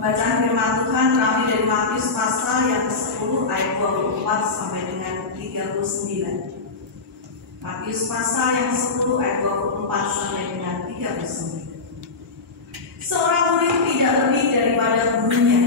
Pembacaan firman Tuhan terambil dari Matius pasal yang ke-10 ayat 24 sampai dengan 39. Matius pasal yang ke-10 ayat 24 sampai dengan 39. Seorang murid tidak lebih daripada gurunya,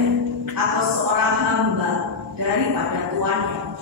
atau seorang hamba daripada tuannya.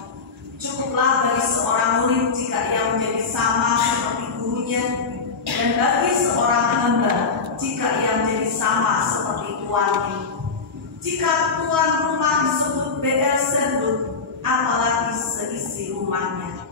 Cukuplah bagi seorang murid jika ia menjadi sama seperti gurunya, dan bagi seorang hamba jika ia menjadi sama seperti tuannya. Jika tuan rumah disebut Beelzebul, apalagi seisi rumahnya.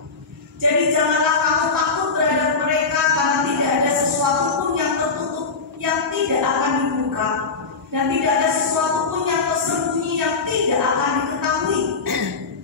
Jadi janganlah kamu takut terhadap mereka, karena tidak ada sesuatu pun yang tertutup yang tidak akan dibuka, dan tidak ada sesuatu pun yang tersembunyi yang tidak akan diketahui.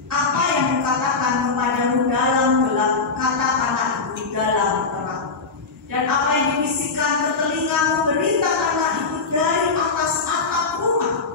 Apa yang dikatakan kepadamu dalam gelap, katakanlah itu dalam terang. Dan apa yang dibisikkan ke telingamu, beritakanlah itu dari atas atap rumah.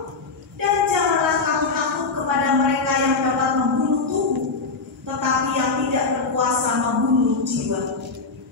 Dan janganlah kamu takut kepada mereka yang dapat membunuh tubuh, tetapi yang tidak berkuasa membunuh jiwa.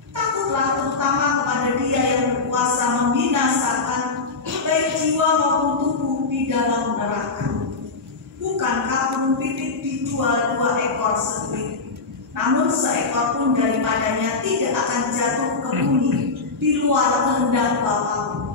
Takutlah terutama kepada Dia yang berkuasa membinasakan baik jiwa maupun tubuh di dalam neraka. Bukankah burung pipit dijual 2 ekor sendiri? Namun seekor pun daripadanya tidak akan jatuh ke bumi di luar kehendak Bapamu.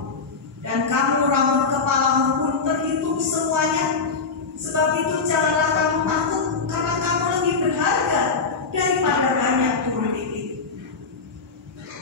Dan kamu rambut kepalamu pun terhitung semuanya. Sebab itu janganlah kamu takut, karena kamu lebih berharga daripada banyak burung pipit.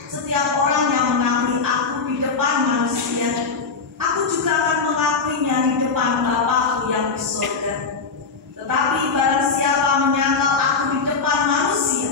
Setiap orang yang mengakui aku di depan manusia, aku juga akan mengakuinya di depan Bapa-Ku yang di surga. Tetapi barang siapa menyangkal aku di depan manusia,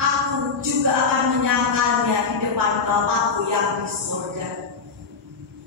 aku juga akan menyangkalnya di depan Bapa-Ku yang di surga.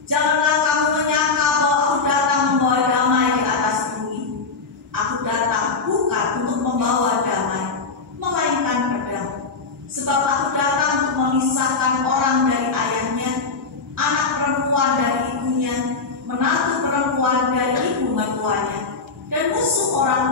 Janganlah kamu menyangka bahwa aku datang membawa damai di atas bumi. Aku datang bukan untuk membawa damai, melainkan pedang. Sebab aku datang untuk memisahkan orang dari ayahnya, anak perempuan dari ibunya, menantu perempuan dari ibu mertuanya, dan musuh orang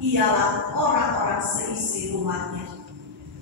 ialah orang-orang seisi rumahnya.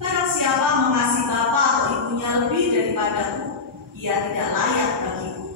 Barang siapa mengasihi bapa atau ibunya lebih daripadaku, ia tidak layak bagiku.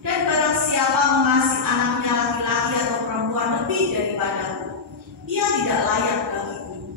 Dan barang siapa mengasihi anaknya laki-laki atau perempuan lebih daripadaku, ia tidak layak bagiku.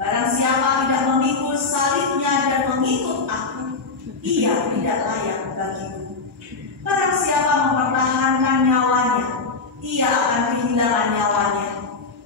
Barang siapa tidak memikul salibnya dan mengikut aku, ia tidak layak bagiku. Barang siapa mempertahankan nyawanya, ia akan kehilangan nyawanya.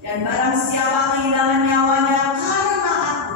Dan barang siapa kehilangan nyawanya karena aku,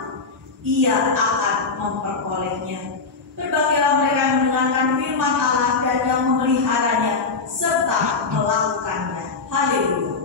ia akan memperolehnya. Berbahagialah mereka yang mendengarkan firman Allah dan yang memeliharanya serta melakukannya. Haleluya.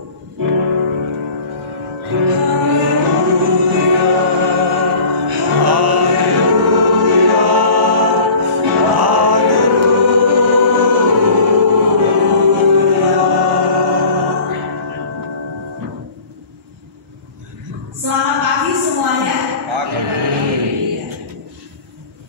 Selamat pagi semuanya.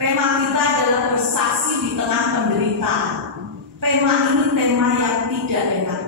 Tema kita adalah bersaksi di tengah penderitaan. Tema ini tema yang tidak enak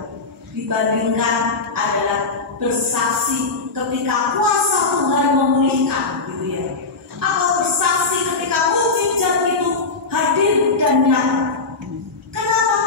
dibandingkan adalah bersaksi ketika kuasa Tuhan memulihkan, gitu ya. Atau bersaksi ketika mujizat itu hadir dan nyata. Kenapa?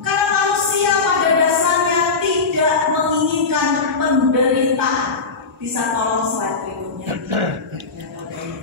Karena manusia pada dasarnya tidak menginginkan penderitaan. Bisa tolong slide berikutnya.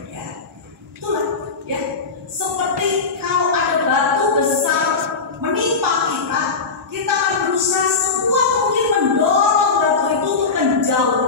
Ya. Itulah ya. Seperti kalau ada batu besar menimpa kita, kita akan berusaha sekuat mungkin mendorong batu itu untuk menjauh.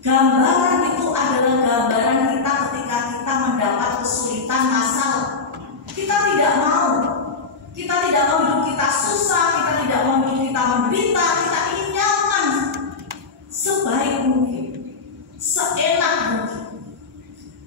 Gambaran itu adalah gambaran kita ketika kita mendapat kesulitan masalah. Kita tidak mau. Kita tidak mau hidup kita susah, kita tidak mau hidup kita menderita, kita ingin nyaman sebaik mungkin, seenak mungkin.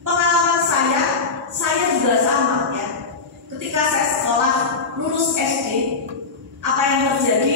Pengalaman saya juga sama ya. Ketika saya sekolah, lulus SD, apa yang terjadi?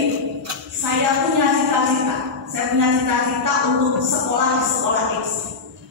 Saya punya cita-cita. Saya punya cita-cita untuk sekolah di sekolah X.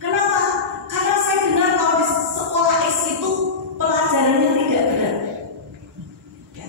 Kenapa? Karena saya dengar kalau di sekolah X itu pelajarannya tidak berat. Ya.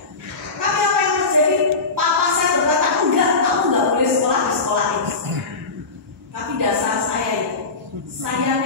Tapi apa yang terjadi? Papa saya berkata, enggak, kamu enggak boleh sekolah di sekolah X. Tapi dasar saya itu, saya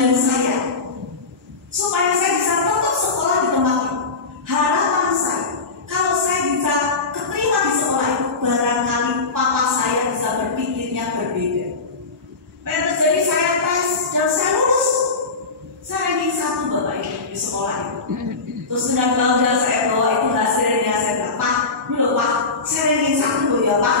Terus dengan bangga saya bawa itu hasilnya, saya bilang, Pak, ini loh Pak, saya ranking 1 loh ya Pak,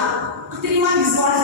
keterima di sekolah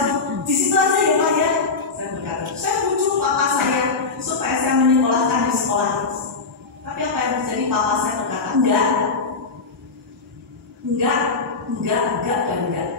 di situ aja ya Pak ya. Saya berkata, saya butuh papa saya supaya saya menyekolahkan di sekolah itu. Tapi apa yang terjadi? Papa saya berkata, enggak.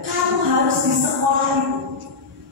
Kamu harus di sekolah itu.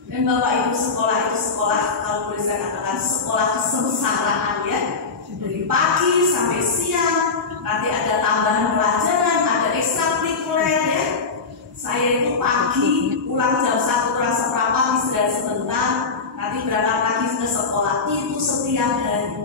Dan Bapak Ibu, sekolah itu sekolah, kalau boleh saya katakan sekolah kesengsaraan ya. Dari pagi sampai siang, nanti ada tambahan pelajaran, ada ekstrakurikuler ya. Saya itu pagi pulang jam 1 kurang seperempat, istirahat sebentar, nanti berangkat lagi ke sekolah itu setiap hari.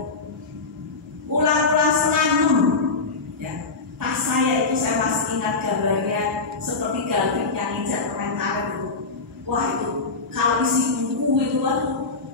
Pulang-pulang setengah 6 ya. Tas saya itu saya masih ingat gambarnya seperti Galvin yang injak permen karet itu. Wah itu kalau isi buku itu kan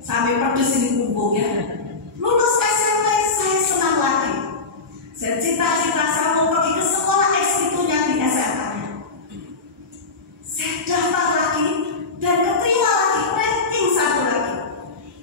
sampai pedes ini punggungnya. Lulus SMP saya senang lagi. Saya cita-cita saya mau pergi ke sekolah S-nya di SMA-nya. Saya daftar lagi dan keterima lagi, ranking 1 lagi.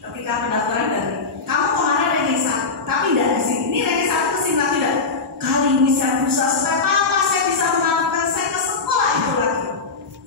Ketika pendaftaran dari kamu kemarin ranking 1, tapi tidak di sini. Ini ranking 1 ke sini tapi tidak. Kali ini saya berusaha supaya apa saya bisa melakukan saya ke sekolah itu lagi.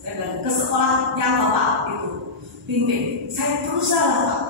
Saya bilang ke sekolahnya Bapak itu bimbing. Saya berusaha Pak.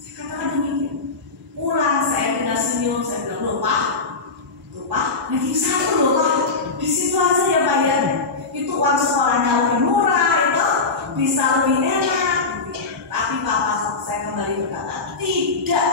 Saya katakan demikian. Pulang saya dengan senyum, saya bilang loh Pak, ranking 1 loh Pak. Di situ aja ya Pak ya. Itu uang sekolahnya lebih murah, itu bisa lebih enak. Tapi Papa saya kembali berkata, tidak,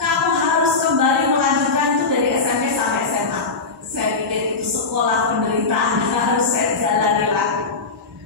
kamu harus kembali melanjutkan itu dari SMP sampai SMA. Saya pikir itu sekolah penderitaan harus saya jalani lagi.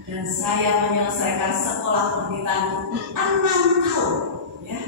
Dan saya menyelesaikan sekolah penderitaan itu 6 tahun ya.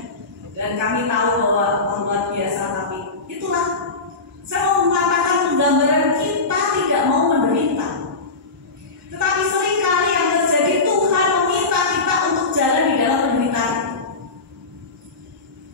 Dan kami tahu bahwa luar biasa, tapi itulah saya mau mengatakan penggambaran kita tidak mau menderita. Tetapi seringkali yang terjadi Tuhan meminta kita untuk jalan di dalam penderitaan.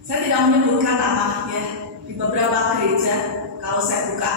Saya tidak menyebutkan nama ya. Di beberapa gereja kalau saya buka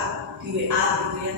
di WA gitu ya,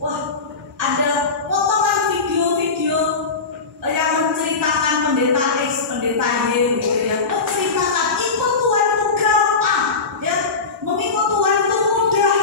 wah ada potongan video-video yang menceritakan pendeta X, pendeta Y gitu ya, menceritakan ikut Tuhan itu gampang ya, mengikut Tuhan itu mudah.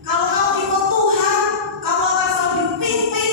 Kalau kamu ikut Tuhan, kamu akan selalu dipimpin,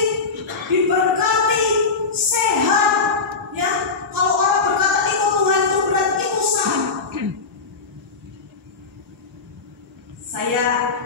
diberkati, sehat ya. Kalau orang berkata ikut Tuhan itu berat, itu salah. Saya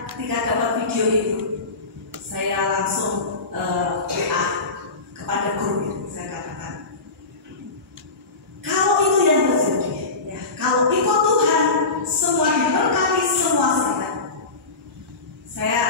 ketika dapat video itu, saya langsung WA kepada grup itu, saya katakan, kalau itu yang terjadi, ya, kalau ikut Tuhan, semua diberkati, semua sehat. Saya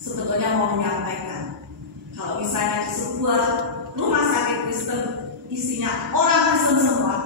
sebetulnya mau menyampaikan, kalau misalnya di sebuah rumah sakit Kristen isinya orang Kristen semua,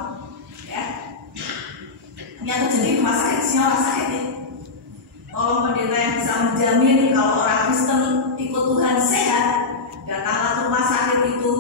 ya, yang terjadi di rumah sakit isinya orang sakit ya. Tolong pendeta yang bisa menjamin kalau orang Kristen ikut Tuhan sehat, datanglah ke rumah sakit itu,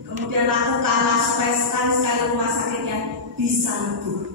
kemudian lakukanlah supaya sekali-sekali rumah sakitnya bisa lebur.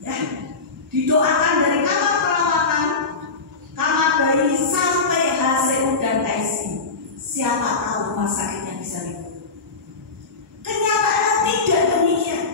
Ya, didoakan dari kamar perawatan, kamar bayi sampai HCU dan ICU. Siapa tahu rumah sakitnya bisa libur. Kenyataannya tidak demikian.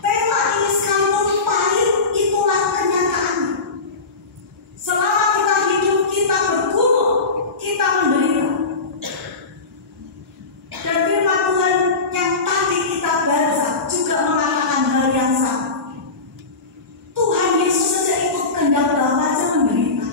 Tema ini sekalipun pahit, itulah kenyataannya. Selama kita hidup, kita bergumul, kita menderita. Dan firman Tuhan yang tadi kita baca juga mengatakan hal yang sama. Tuhan Yesus saja ikut kehendak Bapa saja menderita.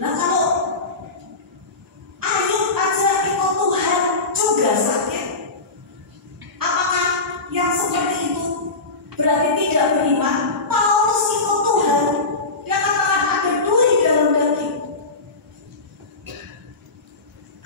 Nah kalau Ayub aja ikut Tuhan juga sakit, apakah yang seperti itu berarti tidak beriman? Paulus ikut Tuhan, dia katakan ada duri dalam daging.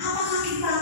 Apakah kita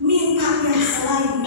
minta yang selain?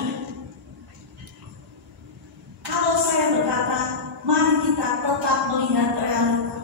Kalau saya berkata, mari kita tetap melihat realita.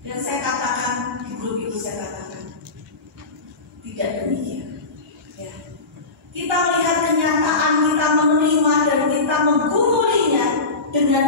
Dan saya katakan di grup itu, saya katakan tidak demikian. Ya. Kita melihat kenyataan, kita menerima dan kita menggumulinya dengan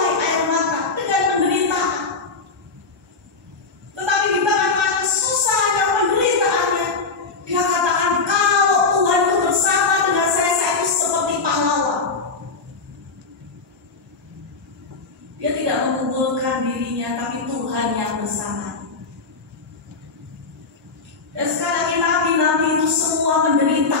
Dan sekali lagi nabi-nabi itu semua menderita.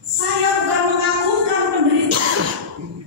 Saya bukan mengagungkan penderitaan,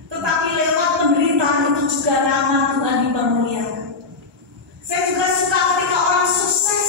tetapi lewat penderitaan itu juga nama Tuhan dipermuliakan. Saya juga suka ketika orang sukses,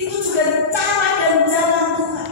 itu juga cara dan jalan Tuhan.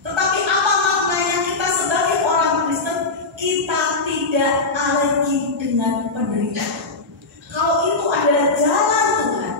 Tetapi apa maknanya kita sebagai orang Kristen, kita tidak alergi dengan penderitaan. Kalau itu adalah jalan Tuhan,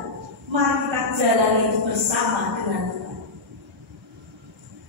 mari kita jalani itu bersama dengan Tuhan.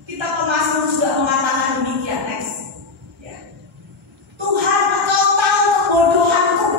Kita pemazmur juga mengatakan demikian, next. Ya. Tuhan, Engkau tahu kebodohanku,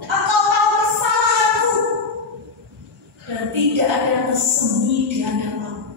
Engkau tahu kesalahanku, dan tidak ada yang tersembunyi di hadapan-Mu.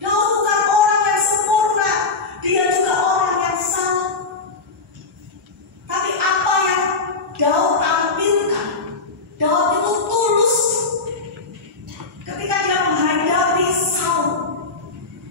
Daud bukan orang yang sempurna, dia juga orang yang salah. Tapi apa yang Daud tampilkan, Daud itu tulus. Ketika dia menghadapi Saul,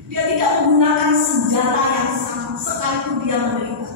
dia tidak menggunakan senjata yang sama, sekalipun dia menderita.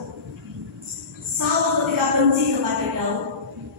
Saul ketika benci kepada Daud,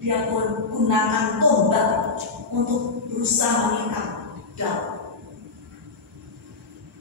dia pun gunakan tombak untuk berusaha mengikat Daud.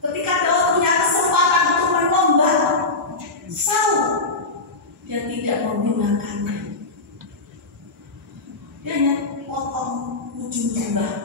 Ketika Daud punya kesempatan untuk menombak Saul, dia tidak menggunakannya. Dia hanya potong ujung tombak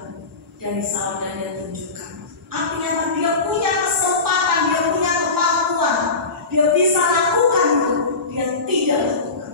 dari Saul dan dia tunjukkan. Artinya dia punya kesempatan, dia punya kemampuan, dia bisa lakukan itu, dia tidak lakukan.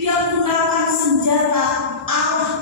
Dia gunakan senjata Allah.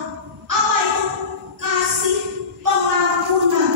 Apa itu? Kasih pengampunan.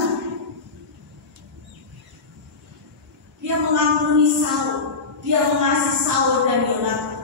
Dia mengampuni Saul, dia mengasihi Saul dan Yonatan,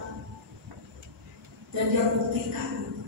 dan dia buktikan itu.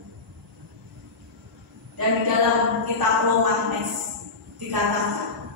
Dan di dalam kitab Roma dikatakan,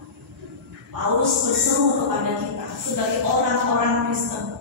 Paulus berseru kepada kita sebagai orang-orang Kristen,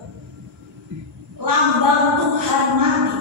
lambang Tuhan mati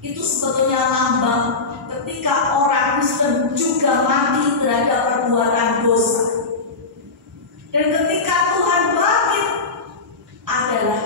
itu sebetulnya lambang ketika orang Kristen juga mati terhadap perbuatan dosa. Dan ketika Tuhan bangkit adalah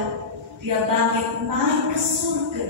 dia bangkit naik ke surga.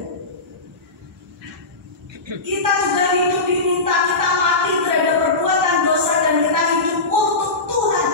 Kita juga hidup diminta kita mati terhadap perbuatan dosa dan kita hidup untuk Tuhan.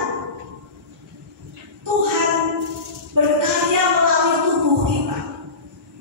Tuhan berkarya melalui tubuh kita,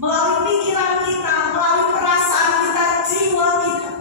melalui pikiran kita, melalui perasaan kita, jiwa kita.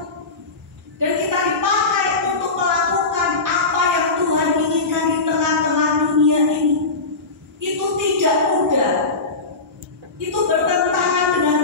Dan kita dipakai untuk melakukan apa yang Tuhan inginkan di tengah-tengah dunia ini. Itu tidak mudah. Itu bertentangan dengan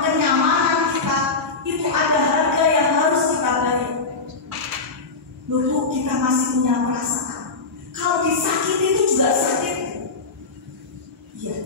kenyamanan kita. Itu ada harga yang harus kita bayar. Dulu kita masih punya perasaan. Kalau disakiti itu juga sakit. Iya.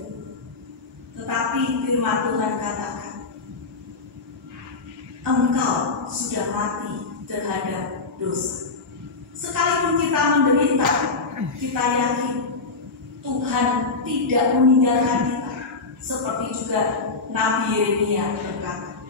Tetapi firman Tuhan katakan, engkau sudah mati terhadap dosa. Sekalipun kita menderita, kita yakin Tuhan tidak meninggalkan kita. Seperti juga Nabi Yeremia berkata.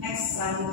Next slide.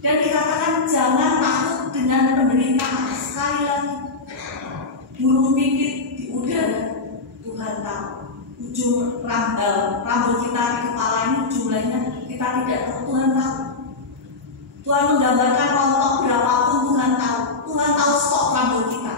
Dan dikatakan jangan takut dengan penderitaan. Sekali lagi, burung pipit di udara, Tuhan tahu. Ujung rambut kita di kepala ini jumlahnya kita tidak tahu, Tuhan tahu. Tuhan menggambarkan rontok berapapun Tuhan tahu. Tuhan tahu stok rambut kita.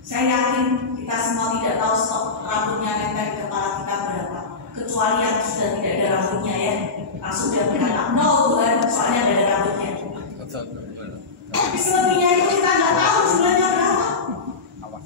Saya yakin kita semua tidak tahu stok rambutnya nempel di kepala kita berapa. Kecuali yang sudah tidak ada rambutnya ya. Langsung dia berkata, no Tuhan, soalnya ada rambutnya. Tapi selebihnya itu kita nggak tahu jumlahnya berapa.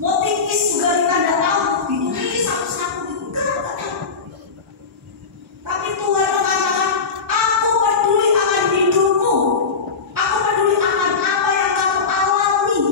Mau tipis juga kita nggak tahu. Ditulis satu-satu itu kan nggak tahu. Tapi Tuhan mengatakan, aku peduli akan hidupmu. Aku peduli akan apa yang kamu alami.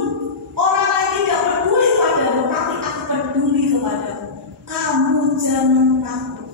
Orang lain tidak peduli padamu, tapi aku peduli kepadamu. Kamu jangan takut.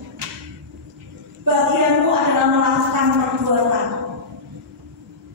Bagianmu adalah melakukan perbuatan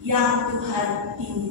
yang Tuhan ingin.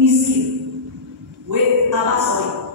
miskin.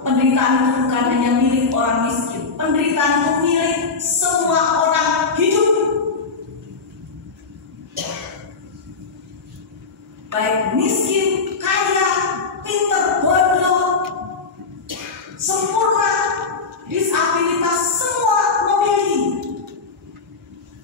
Penderitaan itu bukan hanya milik orang miskin. Penderitaan itu milik semua orang hidup. Baik miskin, kaya, pinter, bodoh, sempurna, disabilitas, semua memiliki.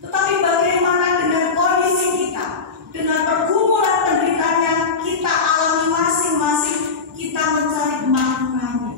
Tetapi bagaimana dengan kondisi kita, dengan pergumulan penderitaan yang kita alami masing-masing, kita mencari maknanya.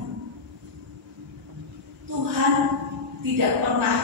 Tuhan tidak pernah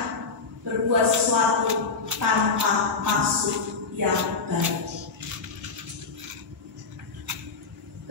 berbuat sesuatu tanpa maksud yang baik.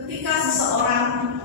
Ketika seseorang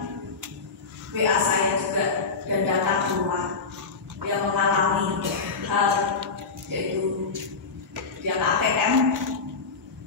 WA saya juga dan datang ke rumah, dia mengalami hal yaitu dia ke ATM.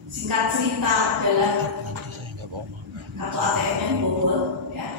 Singkat cerita adalah kartu ATM-nya bobol, ya.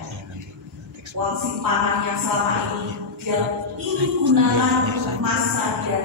Uang simpanan yang selama ini dia ingin gunakan untuk masa dia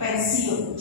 pensiun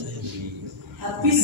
habis,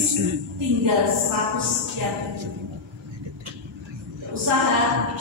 tinggal 100 sekian ribu. Usaha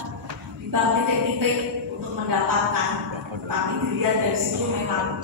di bank titik-titik untuk mendapatkan, tapi dilihat dari situ memang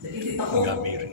jadi ditekuk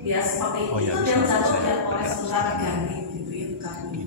ya seperti itu, yang jatuh dan oleh sebentar diganti gitu ya, bukan ini.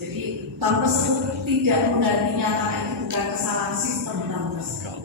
Jadi bank tersebut tidak menggantinya karena itu bukan kesalahan sistem bank tersebut.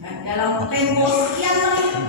Dan dalam tempo sekian menit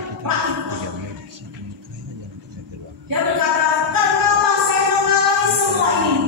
dia berkata, kenapa saya mengalami semua ini?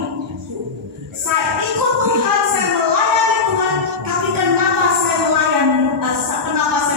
Saya ikut Tuhan, saya melayani Tuhan, tapi kenapa saya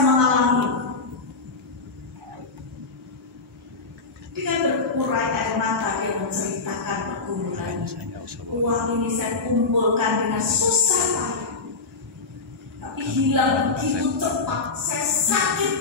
mengalami? Dengan berurai air mata dia menceritakan pergumulan. Uang ini saya kumpulkan dengan susah payah, tapi hilang begitu cepat. Saya sakit.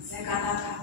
Saya katakan,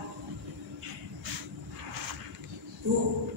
Bu,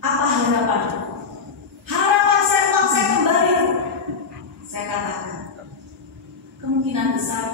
apa harapan? Harapan saya uang saya kembali. Saya katakan, kemungkinan besar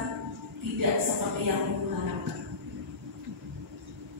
tidak seperti yang Ibu harapkan.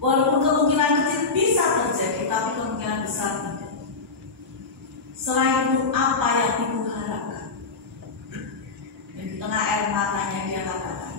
Walaupun kemungkinan kecil bisa terjadi, tapi kemungkinan besar tidak. Selain itu, apa yang Ibu harapkan? Dan di tengah air matanya dia katakan,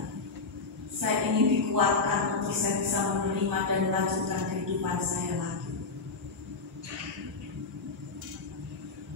saya ingin dikuatkan untuk saya bisa menerima dan melanjutkan kehidupan saya lagi.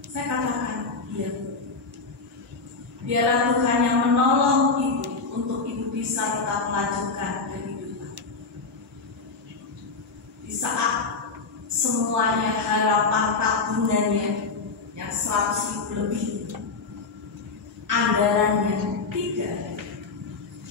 Saya katakan, iya. Biarlah Tuhan yang menolong Ibu untuk Ibu bisa tetap melanjutkan kehidupan. Di saat semuanya harapan tabungannya yang 100.000 lebih, anggarannya tidak ada.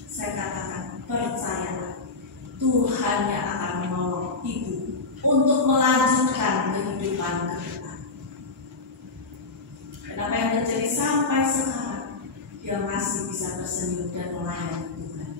Saya katakan, percayalah, Tuhan yang akan menolong Ibu untuk melanjutkan kehidupan ke depan. Kenapa yang terjadi sampai sekarang dia masih bisa tersenyum dan melayani Tuhan.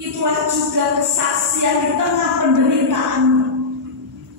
Itulah juga kesaksian di tengah penderitaan.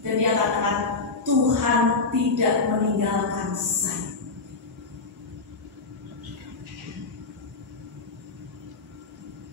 Dan dia katakan, Tuhan tidak meninggalkan saya.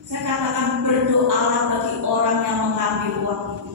Saya katakan, berdoalah bagi orang yang mengambil uang itu,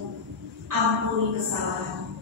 ampuni kesalahan.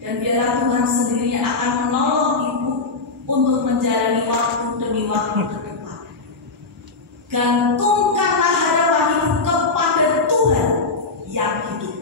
Dan biarlah Tuhan sendiri yang akan menolong Ibu untuk menjalani waktu demi waktu ke depan. Gantungkanlah harapan Ibu kepada Tuhan yang hidup.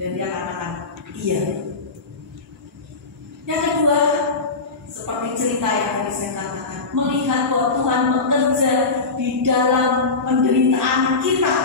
Dan dia katakan, iya. Yang kedua, seperti cerita yang tadi saya katakan, melihat bahwa Tuhan bekerja di dalam penderitaan kita.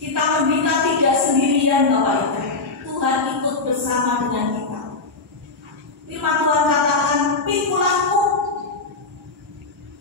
Kita menderita tidak sendirian, Bapak Ibu. Tuhan ikut bersama dengan kita. Firman Tuhan katakan, pikulah kuk.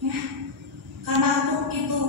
Ya, karena kuk itu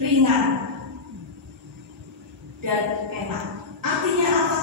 ringan dan enak. Artinya apa?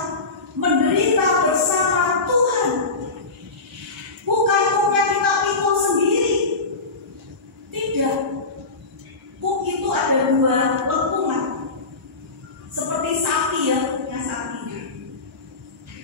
Menderita bersama Tuhan. Bukan kuknya kita pikul sendiri. Tidak. Kuk itu ada dua lengkungan. Seperti sapi ya, sapi.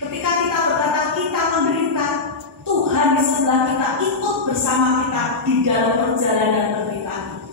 Ketika kita berkata kita menderita, Tuhan di sebelah kita ikut bersama kita di dalam perjalanan penderitaan.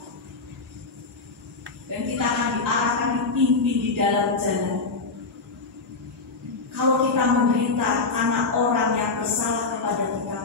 Dan kita akan diarahkan, dipimpin di dalam jalan. Kalau kita menderita karena orang yang bersalah kepada kita,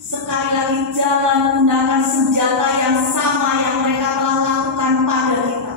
sekali lagi jangan menggunakan senjata yang sama yang mereka telah lakukan pada kita.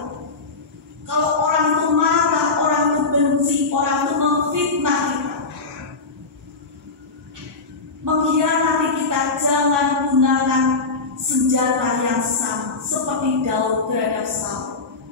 Kalau orang itu marah, orang itu benci, orang itu memfitnah kita, mengkhianati kita, jangan gunakan senjata yang sama seperti Daud terhadap Saul.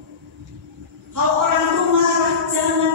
Kalau orang itu marah, jangan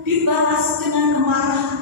dibalas dengan kemarahan.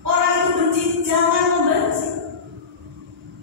Orang itu benci, jangan membenci.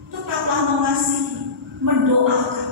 Tetaplah mengasihi, mendoakan.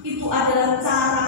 Itu adalah cara,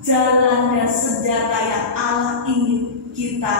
jalan, dan senjata yang Allah ingin kita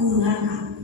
gunakan.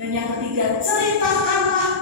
Dan yang ketiga, ceritakanlah.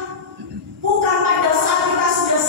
Bukan pada saat kita sudah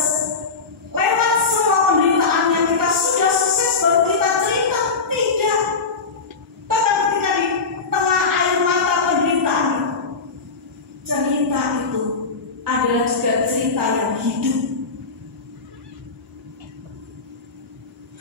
lewat semua penderitaan yang kita sudah sukses baru kita cerita. Tidak. Bahkan ketika di tengah air mata penderitaan, cerita itu adalah juga cerita yang hidup.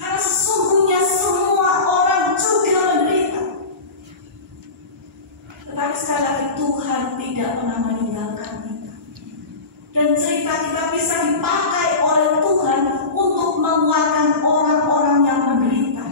Karena sesungguhnya semua orang juga menderita. Tetapi sekali lagi Tuhan tidak pernah meninggalkan kita. Dan cerita kita bisa dipakai oleh Tuhan untuk menguatkan orang-orang yang menderita.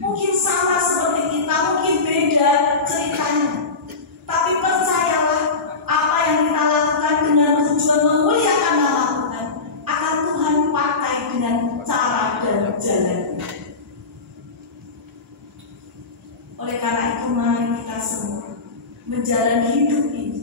Mungkin sama seperti kita, mungkin beda ceritanya. Tapi percayalah, apa yang kita lakukan dengan tujuan memuliakan nama Tuhan akan Tuhan pakai dengan cara dan jalan. Oleh karena itu mari kita semua menjalani hidup ini.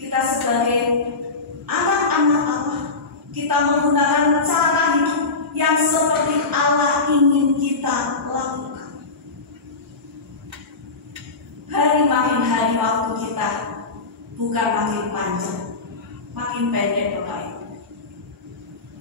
Kita sebagai anak-anak Allah, kita menggunakan cara hidup yang seperti Allah ingin kita lakukan. Hari makin hari waktu kita bukan makin panjang, makin pendek Bapak Ibu.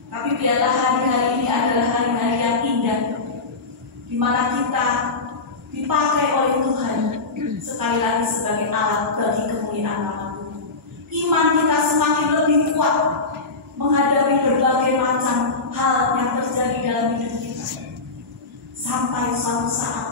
Tapi biarlah hari-hari ini adalah hari-hari yang indah, di mana kita dipakai oleh Tuhan sekali lagi sebagai alat bagi kemuliaan nama Tuhan. Iman kita semakin lebih kuat menghadapi berbagai macam hal yang terjadi dalam hidup kita. Sampai suatu saat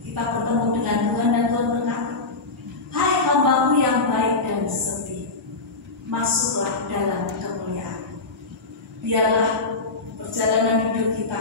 kita bertemu dengan Tuhan dan Tuhan berkata, "Hai hamba-Mu yang baik dan setia, masuklah dalam kemuliaan." Biarlah perjalanan hidup kita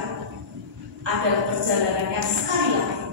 adalah perjalanan yang sekali lagi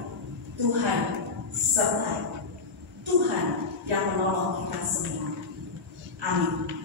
Tuhan sertai, Tuhan yang menolong kita semua. Amin.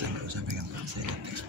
Saya nggak usah pegang, saya lihat teks.